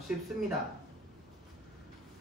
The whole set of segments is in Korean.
쉽습니다.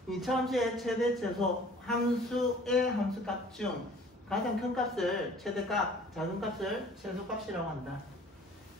이차함수의 최대 최소 함수의 함수값 중 가장 큰 값을 최대값, 작은 값을 최소값이라고 한다.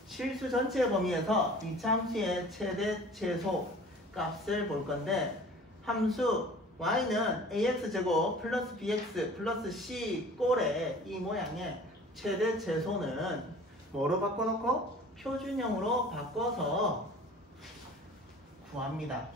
실수 전체 범위에서 이차함수의 최대 최소 값을 볼 건데 함수 y는 ax제곱 플러스 bx 플러스 c 꼴의 이 모양의 최대 최소는 뭐로 바꿔놓고 표준형으로 바꿔서 구합니다.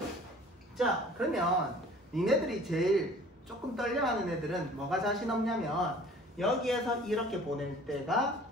자, 그러면 니네들이 제일 조금 떨려하는 애들은 뭐가 자신 없냐면 여기에서 이렇게 보낼 때가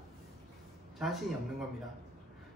자신이 없는 겁니다.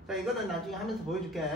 자, 이거는 나중에 하면서 보여줄게.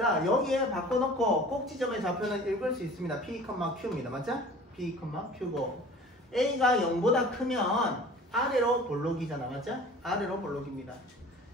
자, 여기에 바꿔놓고 꼭지점의 좌표는 읽을 수 있습니다. P, Q입니다. 맞죠? P, Q고 A가 0보다 크면 아래로 볼록이잖아. 맞죠? 아래로 볼록입니다.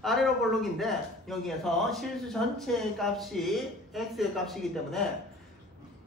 아래로 볼록인데 여기에서 실수 전체의 값이 X의 값이기 때문에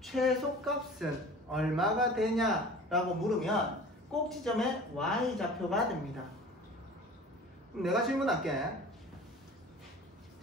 최소값은 얼마가 되냐라고 물으면 꼭지점의 Y좌표가 됩니다. 그럼 내가 질문할게.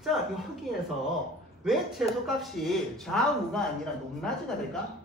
자, 여기에서 왜 최소값이 좌우가 아니라 높낮이가 될까?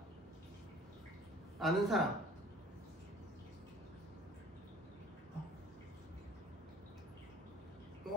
아는 사람?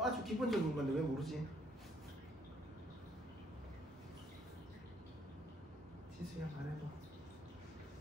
아주 기본적인 건데 왜 모르지? 지수야 말해봐.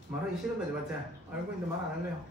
말하기 싫은 거지 맞지? 알고 있는데 말 안 할래요.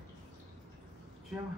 주영아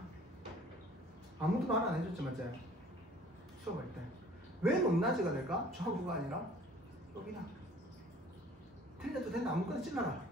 아무도 말 안 해줬지 맞지? 수업할 때 왜 높낮이가 될까? 좌우가 아니라 여기나. 틀려도 된다. 아무거나 찔러라.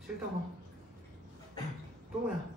싫다고. 동우야.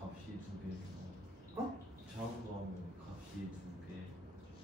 값이 두 개. 어? 좌우가 값이 두 개.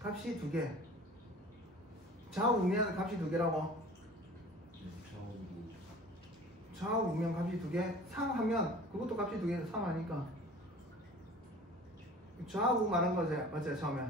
값이 두 개. 좌우면 값이 두 개라고. 좌우면 값이 두 개. 상하면 그것도 값이 두 개. 상하니까. 좌우 말한 거지 맞지 처음에.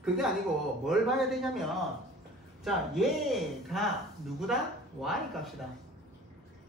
그게 아니고 뭘 봐야 되냐면 자 얘가 누구다? y 값이다.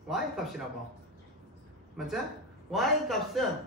y 값이라고. 맞지? y 값은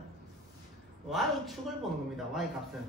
y축을 보는 겁니다. y 값은.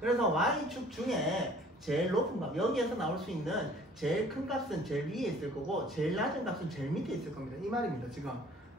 그래서 y축 중에 제일 높은 값 여기에서 나올 수 있는 제일 큰 값은 제일 위에 있을 거고 제일 낮은 값은 제일 밑에 있을 겁니다. 이 말입니다. 지금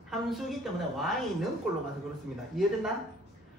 함수이기 때문에 y는 꼴로 가서 그렇습니다. 이해됐나?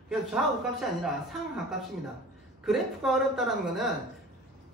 그래서 좌우 값이 아니라 상하 값입니다. 그래프가 어렵다는 거는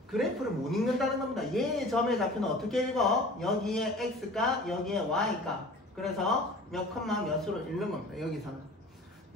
그래프를 못 읽는다는 겁니다. 얘의 점의 좌표는 어떻게 읽어? 여기에 x값, 여기에 y값. 그래서 몇 컴마 몇으로 읽는 겁니다. 여기서는.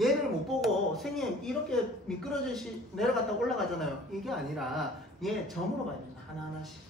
얘를 못 보고 선생님 이렇게 미끄러지시 내려갔다 올라가잖아요. 이게 아니라 얘 점으로 봐야 됩니다. 하나하나씩.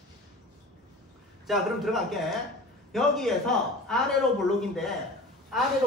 자, 그럼 들어갈게. 여기에서 아래로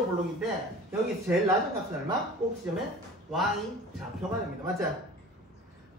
볼록인데 여기 제일 낮은 값은 얼마? 꼭지점에 y 좌표가 됩니다. 맞죠?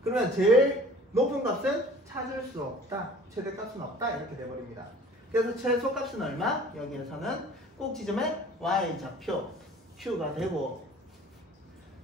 그러면 제일 높은 값은 찾을 수 없다. 최대값은 없다. 이렇게 돼버립니다. 그래서 최소값은 얼마? 여기에서는 꼭지점에 y 좌표 q가 되고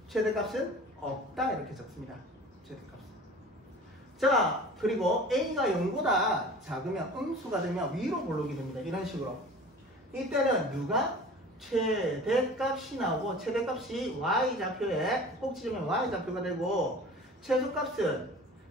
최대값은 없다. 이렇게 적습니다. 최대값은. 자, 그리고 a가 0보다 작으면 음수가 되면 위로 볼록이 됩니다. 이런 식으로. 이때는 누가? 최대값이 나오고 최대값이 y좌표에 꼭지점에 y좌표가 되고 최소값은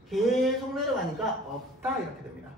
계속 내려가니까 없다 이렇게 됩니다.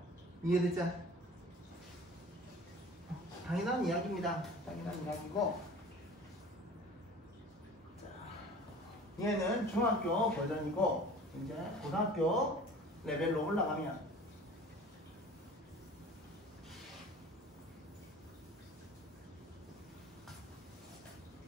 이해됐죠? 당연한 이야기입니다. 당연한 이야기고 자, 얘는 중학교 버전이고 이제 고등학교 레벨로 올라가면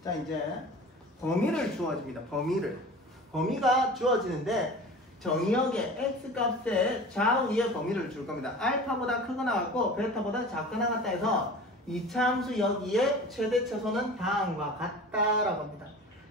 자 이제 범위를 주어집니다. 범위가 주어지는데 정의역의 x값의 좌우의 범위를 줄 겁니다. 알파보다 크거나 같고 베타보다 작거나 같다 해서 이차함수 여기에 최대 최소는 다음과 같다라고 합니다.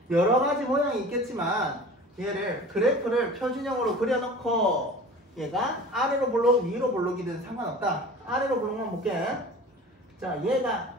여러 가지 모양이 있겠지만 얘를 그래프를 표준형으로 그려놓고 얘가 아래로 볼록 위로 볼록이든 상관없다. 아래로 볼록만 볼게. 자 얘가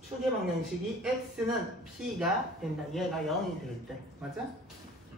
축의 방정식이 x는 p가 된다. 얘가 0이 될 때. 맞죠?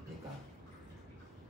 그러니까.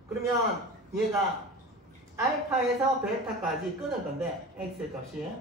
그러면 얘가 알파에서 베타까지 끊을 건데 x의 값이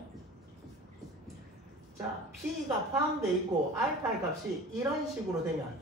자 p가 포함되어 있고 알파의 값이 이런 식으로 되면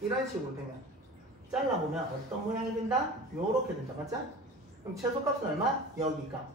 이런 식으로 되면 잘라보면 어떤 모양이 된다? 요렇게 된다. 맞죠? 그럼 최소값은 얼마? 여기 값.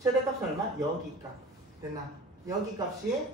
최대값은 얼마? 여기 값. 됐나? 여기 값이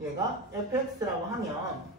얘가 fx라고 하면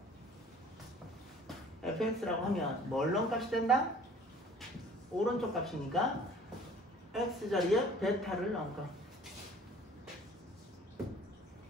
뭘론 값이 된다? 오른쪽 값이니까 x 자리에 베타를 넣은 거.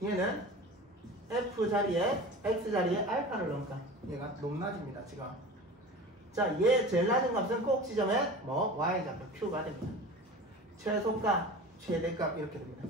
얘는 f 자리에 x 자리에 알파를 넣은 거. 얘가 높낮입니다. 지금. 자, 얘 제일 낮은 값은 꼭 지점에 뭐 y좌표 q가 됩니다. 최소값, 최대값 이렇게 됩니다.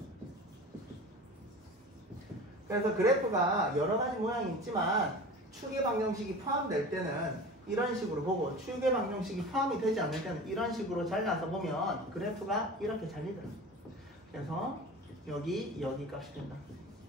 그래서 그래프가 여러 가지 모양이 있지만 추계 방정식이 포함될 때는 이런 식으로 보고 추계 방정식이 포함이 되지 않을 때는 이런 식으로 잘라서 보면 그래프가 이렇게 잘리더라. 그래서 여기 값이 된다.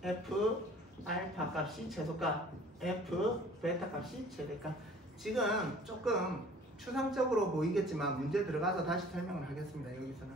f 알파 값이 최소값, f 베타 값이 최대값. 지금 조금 추상적으로 보이겠지만 문제 들어가서 다시 설명을 하겠습니다. 여기서는.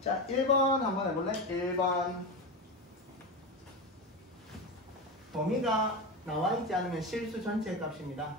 자, 1번 한번 해볼래? 1번. 범위가 나와 있지 않으면 실수 전체 값입니다.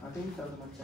다 돼 있다고 맞지?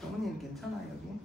정은이는 괜찮아 여기?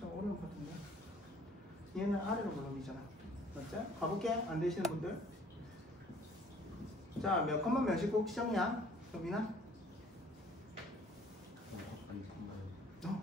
좀 어려울 것 같은데. 얘는 아래로 물렁이잖아. 맞죠? 가볼게. 안 되시는 분들. 자, 몇 컴마 몇이 꼭 지점이야? 소민아?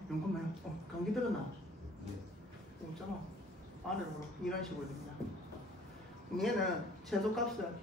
0컴마요. 감기 들었나? 네. 있잖아. 아래로 물렁. 이런 식으로 됩니다. 그럼 얘는 최소값은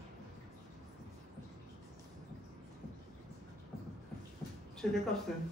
최대값은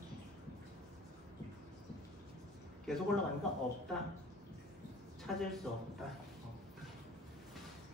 계속 올라가니까 없다. 찾을 수 없다.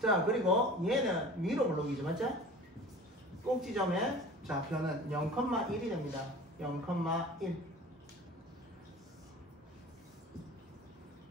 자, 그리고 얘는 위로 물렁이죠. 맞죠? 꼭지점의 좌표는 0,1이 됩니다. 0,1.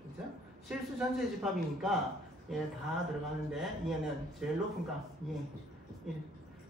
그죠? 실수 전체 집합이니까 얘 다 들어가는데 얘는 제일 높은 값. 얘 1.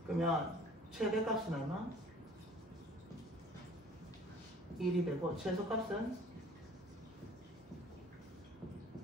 그러면 최대값은 얼마? 1이 되고 최소값은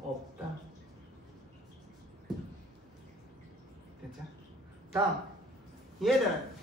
없다. 됐죠? 다음 얘는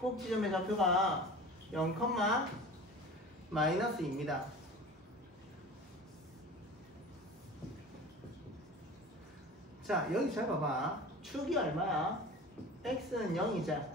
꼭지점의 좌표가 0, 마이너스입니다. 자, 여기 잘 봐봐. 축이 얼마야? x는 0이자.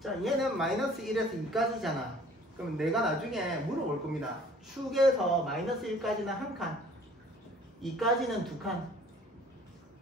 자, 얘는 마이너스 1에서 2까지잖아. 그럼 내가 나중에 물어볼 겁니다. 축에서 마이너스 1까지는 한 칸, 2까지는 두 칸.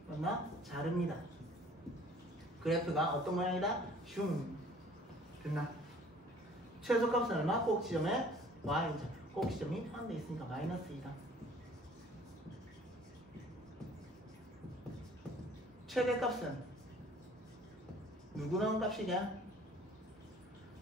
맞나? 자릅니다. 그래프가 어떤 모양이다? 슝. 됐나? 최소값은 얼마? 꼭지점에 y좌표. 꼭지점이 포함되어 있으니까 마이너스 2다. 최대값은 누구 나온 값이냐?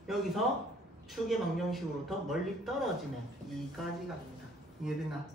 여기서 축의 방정식으로부터 멀리 떨어지네. 2까지가 됩니다. 이해됐나?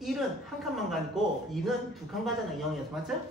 1은 한 칸만 가고 2는 두 칸 가잖아. 0에서. 맞죠?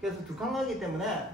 그래서 두 칸 가기 때문에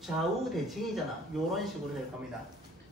좌우 대칭이잖아. 요런 식으로 될 겁니다.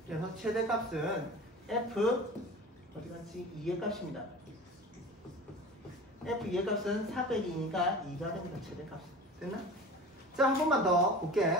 그래서 최대값은 f 어디 갔지? 2의 값입니다. f 2의 값은 4 빼기 2니까 2가 됩니다. 최대값은. 됐나? 자, 한 번만 더 볼게.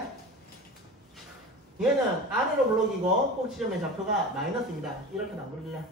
얘는 아래로 블록이고 꼭지점의 좌표가 마이너스입니다. 이렇게 나버릴래.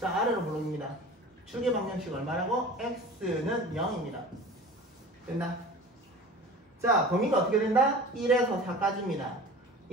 자, 아래로 블록입니다. 축의 방정식 얼마라고? x는 0입니다. 됐나? 자, 범위가 어떻게 된다? 1에서 4까지입니다.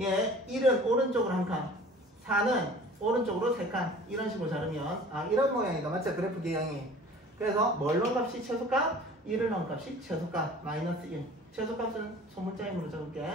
얘 1은 오른쪽으로 한 칸, 4는 오른쪽으로 3칸. 이런 식으로 자르면 이런 모양이다. 맞죠? 그래프 개형이. 그래서 뭘 넣은 값이 최소값? 1을 넣은 값이 최소값 마이너스 1. 최소값은 소문자임으로 적을게.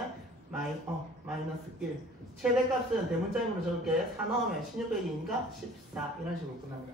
마이너스 1. 최대값은 대문자임으로 적을게. 4 넣으면 16 빼기 2니까 14. 이런 식으로 끝납니다.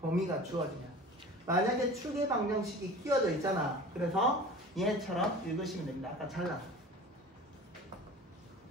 범위가 주어지면. 만약에 축의 방정식이 끼워져 있잖아. 그래서 얘처럼 읽으시면 됩니다. 아까 잘라서.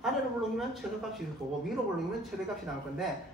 아래로 블록이면 최소값이 있을 거고 위로 블록이면 최대값이 나올 건데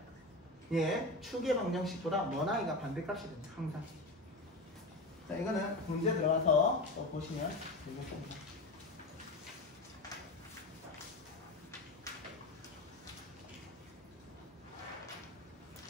얘 축의 방정식보다 원항이가 반대값이 됩니다. 항상. 자, 이거는 문제 들어가서 또 보시면 되겠습니다.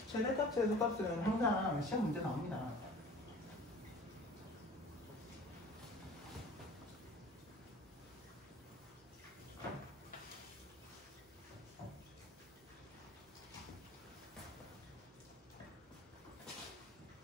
최대값, 최소값은 항상 시험 문제 나옵니다.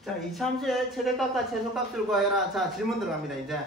자, 이참수의 최대값과 최소값을 구하여라. 자, 질문 들어갑니다. 이제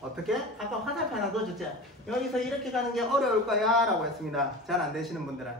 어떻게? 아까 화살표 하나 넣어줬지? 여기서 이렇게 가는 게 어려울 거야 라고 했습니다. 잘 안 되시는 분들은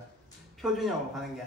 표준형으로 가는 게.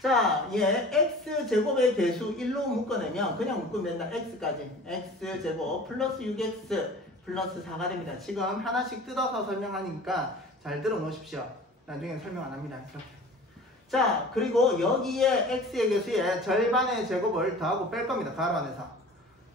자, 얘 x제곱의 배수 1로 묶어내면 그냥 묶으면 된다. x까지. x제곱 플러스 6x 플러스 4가 됩니다. 지금 하나씩 뜯어서 설명하니까 잘 들어 놓으십시오. 나중에 설명 안 합니다. 이렇게. 자, 그리고 여기에 x의 개수에 절반의 제곱을 더하고 뺄 겁니다. 가로 안에서.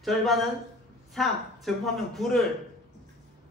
절반은 3, 제곱하면 9를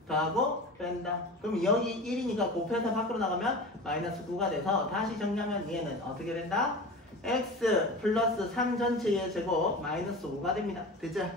더하고 뺀다. 그럼 여기 1이니까 곱해서 밖으로 나가면 마이너스 9가 돼서 다시 정리하면 얘는 어떻게 된다? x 플러스 3 전체의 제곱 마이너스 5가 됩니다. 됐죠?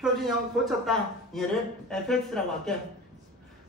표준형 고쳤다. 얘를 fx라고 할게.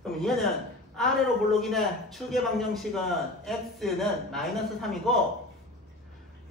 그럼 얘는 아래로 볼록이네. 추계 방정식은 x는 마이너스 3이고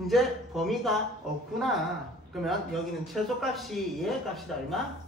이제 범위가 없구나. 그러면 여기는 최소값이 얘 값이다. 얼마?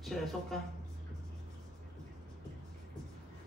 최소값.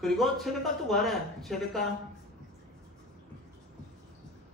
그리고 최대값도 구하래. 최대값.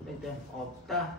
이때 없다.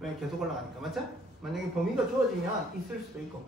왜 계속 올라가니까. 맞죠? 만약에 범위가 주어지면 있을 수도 있고.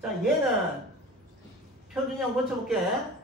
자, 얘는 표준형 고쳐볼게.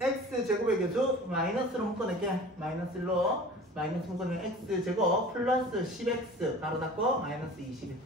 x제곱의 개수 마이너스로 묶어낼게. 마이너스 1로 마이너스 묶어내면 x제곱 플러스 10x 가로 닫고 마이너스 21.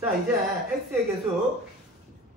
자, 이제 x의 개수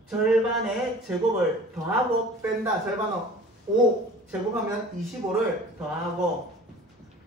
절반의 제곱을 더하고 뺀다. 절반은 5 제곱하면 25를 더하고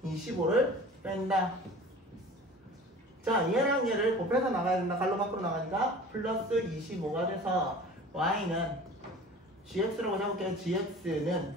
25를 뺀다. 자, 얘랑 얘를 곱해서 나가야 된다. 갈로 밖으로 나가니까 플러스 25가 돼서 y는 gx라고 잡을게요. gx는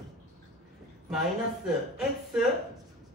마이너스 x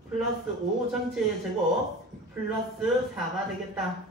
플러스 5 전체의 제곱 플러스 4가 되겠다.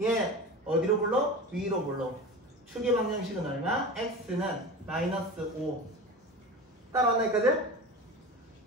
얘 어디로 불러? 위로 불러. 추계 방정식은 얼마? x는 마이너스 5. 따라왔나 여기까지?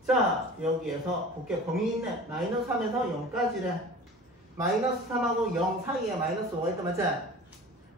자, 여기에서 볼게요. 범위 있네. 마이너스 3에서 0까지래. 마이너스 3하고 0 사이에 마이너스 5가 있다. 맞지?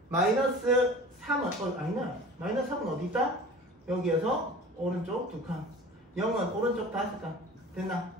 마이너스 3은 아니네. 마이너스 3은 어디 있다? 여기에서 오른쪽 2칸. 0은 오른쪽 5칸. 됐나?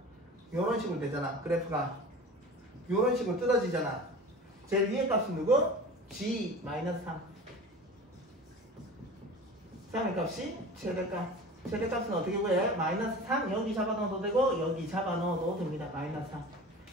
요런 식으로 되잖아. 그래프가. 요런 식으로 뜯어지잖아. 제일 위에 값은 누구? g 마이너스 3. 3의 값이 최대값. 최대값은 어떻게 구해? 마이너스 3 여기 잡아넣어도 되고 여기 잡아넣어도 됩니다. 마이너스 3.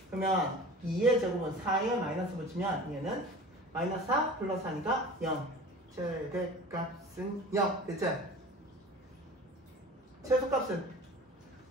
그러면 2의 제곱은 4에 마이너스 붙이면 얘는 마이너스 4 플러스 4니까 0. 최대값은 0. 됐지? 최소값은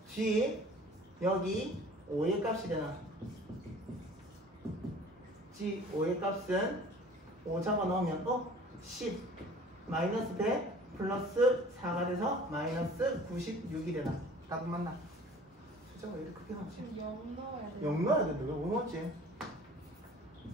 g 여기 5의 값이 되나? g 5의 값은 5 잡아넣으면 10 마이너스 100 플러스 4가 돼서 마이너스 96이 되나? 답은 맞나? 숫자가 왜 이렇게 크게 나오지? 0 넣어야 돼. 0 넣어야 된다. 왜 5 넣었지?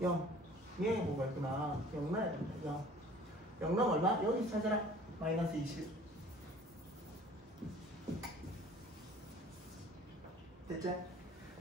0 얘 뭐가 있구나. 0 넣어야 된다. 0 0 넣으면 얼마? 여기서 찾아라. 마이너스 20. 됐지?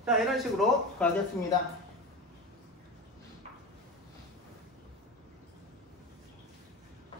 자, 이런 식으로 가겠습니다.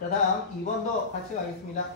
자, 다음 2번도 같이 가겠습니다.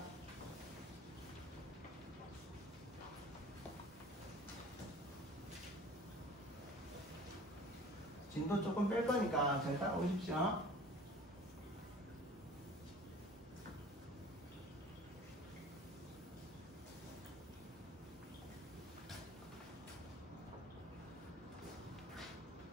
진도 조금 뺄 거니까 잘 따라오십시오.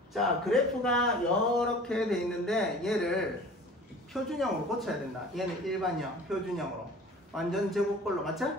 자, 그래프가 이렇게 돼 있는데 얘를 표준형으로 고쳐야 된다. 얘는 일반형, 표준형으로. 완전 제곱꼴로, 맞죠?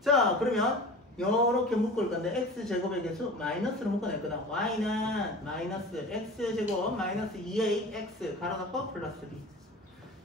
자, 그러면 이렇게 묶을 건데 x제곱의 개수 마이너스로 묶어낼 거다. y는 마이너스 x제곱 마이너스 2a x 가로 닫고 플러스 b.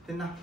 됐나?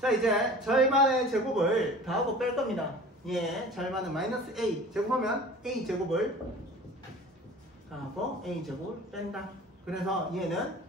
자, 이제 절반의 제곱을 더하고 뺄 겁니다. 예, 절반은 마이너스 a 제곱하면 a 제곱을 더하고 a 제곱을 뺀다. 그래서 얘는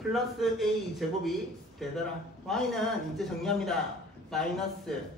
플러스 a 제곱이 되더라. y는 이제 정리합니다. 마이너스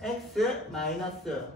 x 마이너스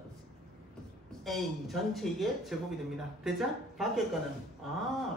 a 전체 이게 제곱이 됩니다. 됐죠? 밖에 거는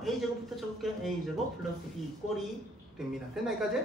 a 제곱부터 적을게. a 제곱 플러스 b 꼴이 됩니다. 됐나 여기까지?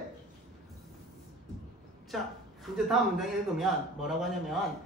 자, 이제 다음 문장에 읽으면 뭐라고 하냐면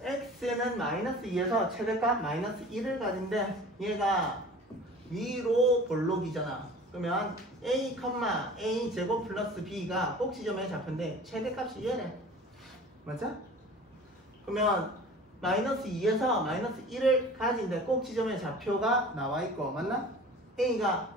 x는 마이너스 2에서 최대값 마이너스 1을 가진데 얘가 위로 볼록이잖아. 그러면 a, a 제곱 플러스 b가 꼭지점의 좌표인데 최대값이 얘래. 맞아? 그러면 마이너스 2에서 마이너스 1을 가진데 꼭지점의 좌표가 나와 있고 맞나? a가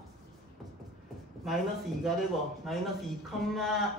마이너스 2가 되고 마이너스 2,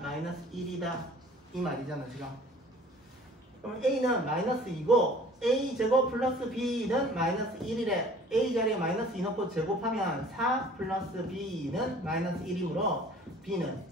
마이너스 1이다 이 말이잖아 지금. 그럼 a는 마이너스 2고 a 제곱 플러스 b는 마이너스 1이래. a 자리에 마이너스 2 넣고 제곱하면 4 플러스 b는 마이너스 1이므로 b는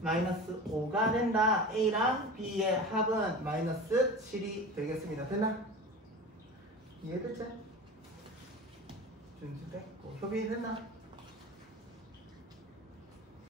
마이너스 5가 된다. a랑 b의 합은 마이너스 7이 되겠습니다. 됐나? 이해됐지? 준수 됐고 협의 됐나?